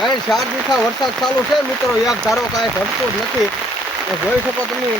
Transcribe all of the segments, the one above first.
3-4 દિવસથી વરસાદ ચાલુ છે મિત્રો, એક ધારો કાંઈ ઘટતું જ નથી. જોઈ શકો તમે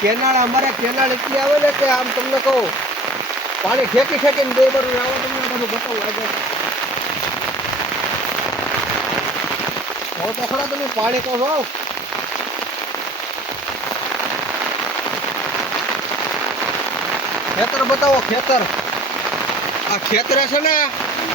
કેનાળ, અમારે કેનાળ એટલી આવે ને કે આમ તમને કહું પાણી ઠેકી ઠેકીને બે બાજુ આવો તમને બધું બતાવું લાગે. તો ખરા તમે પાણી કહો છો. ખેતર બતાવો, ખેતર. આ ખેતર છે ને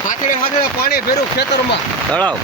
હાથડે હાથડે પાણી ભર્યું ખેતરમાં. તળાવ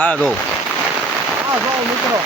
આ જો મિત્રો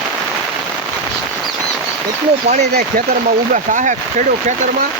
એટલું પાણી જાય ખેતરમાં. ઉભા સાહે ખેડૂ ખેતરમાં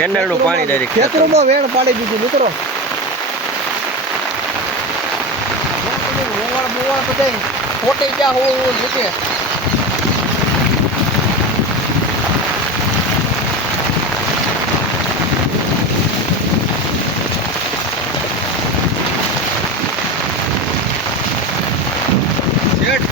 કેનાલનું પાણી જાય ખેતરમાં વેણ પાડી દીધું મિત્રો. મોવાળ બોવાળ બધા ખોટી ગયા હોવું મૂકે.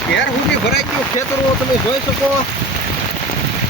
ઘેર સુધી ભરાઈ ગયું ખેતરો, તમે જોઈ શકો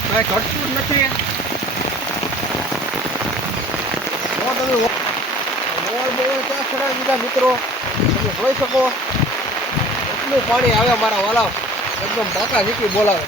કાંઈ ઘટતું જ નથી. તમે મોવાળ બોવાળ ક્યાં ચડાવી દીધા મિત્રો, તમે જોઈ શકો એટલું પાણી આવે મારા વાલા, એકદમ ટાંકા ઝીકી બોલાવે.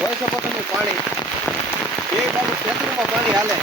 જોઈ શકો તમે પાણી બે બાજુ ખેતરમાં પાણી હાલે,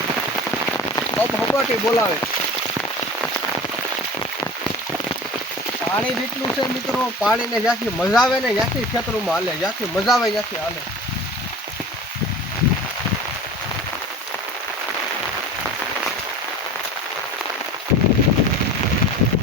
કપ હપાટી બોલાવે. પાણી જેટલું છે મિત્રો, પાણીને જ્યાંથી મજા આવે ને જ્યાંથી ખેતરોમાં હાલે, જ્યાંથી મજા આવે ત્યાંથી હાલે.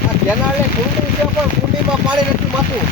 આ કેનાળે કુંડી છે પણ કુંડીમાં પાણી નથી માથું.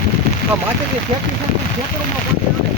આ માથેથી ફેંકી ફેંકી ખેતરોમાં પાણી હાલે.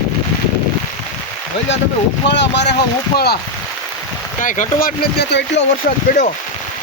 ભૈયા તમે ઉફાળા મારે હા ઉફાળા, કાંઈ ઘટવા જ નથી તો એટલો વરસાદ પડ્યો.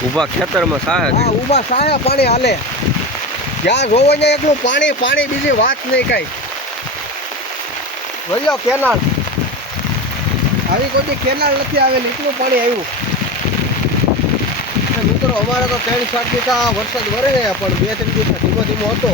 ઊભા ખેતરમાં સાહે, હા ઊભા સાહે પાણી હાલે. જ્યાં જોવો ને એટલું પાણી પાણી, બીજી વાત નહીં કાંઈ. ભૈયા કેનાલ આવી કોઈ કેનાલ નથી આવેલી, એટલું પાણી આવ્યું. મિત્રો અમારે તો 3-4 દિવસ વરસાદ વરે છે, પણ 2-3 દિવસ ધીમો ધીમો હતો.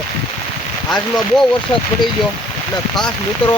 આજમાં બહુ વરસાદ પડી ગયો. એટલે ખાસ મિત્રો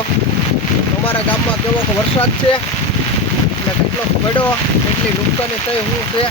અમારા ગામમાં કેવો વરસાદ છે એટલે કેટલો પડ્યો, કેટલી નુકસાની થઈ શું છે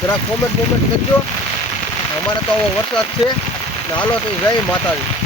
જરા કોમેન્ટ કરજો. અમારે તો આવો વરસાદ છે. હાલો તો જય માતાજી.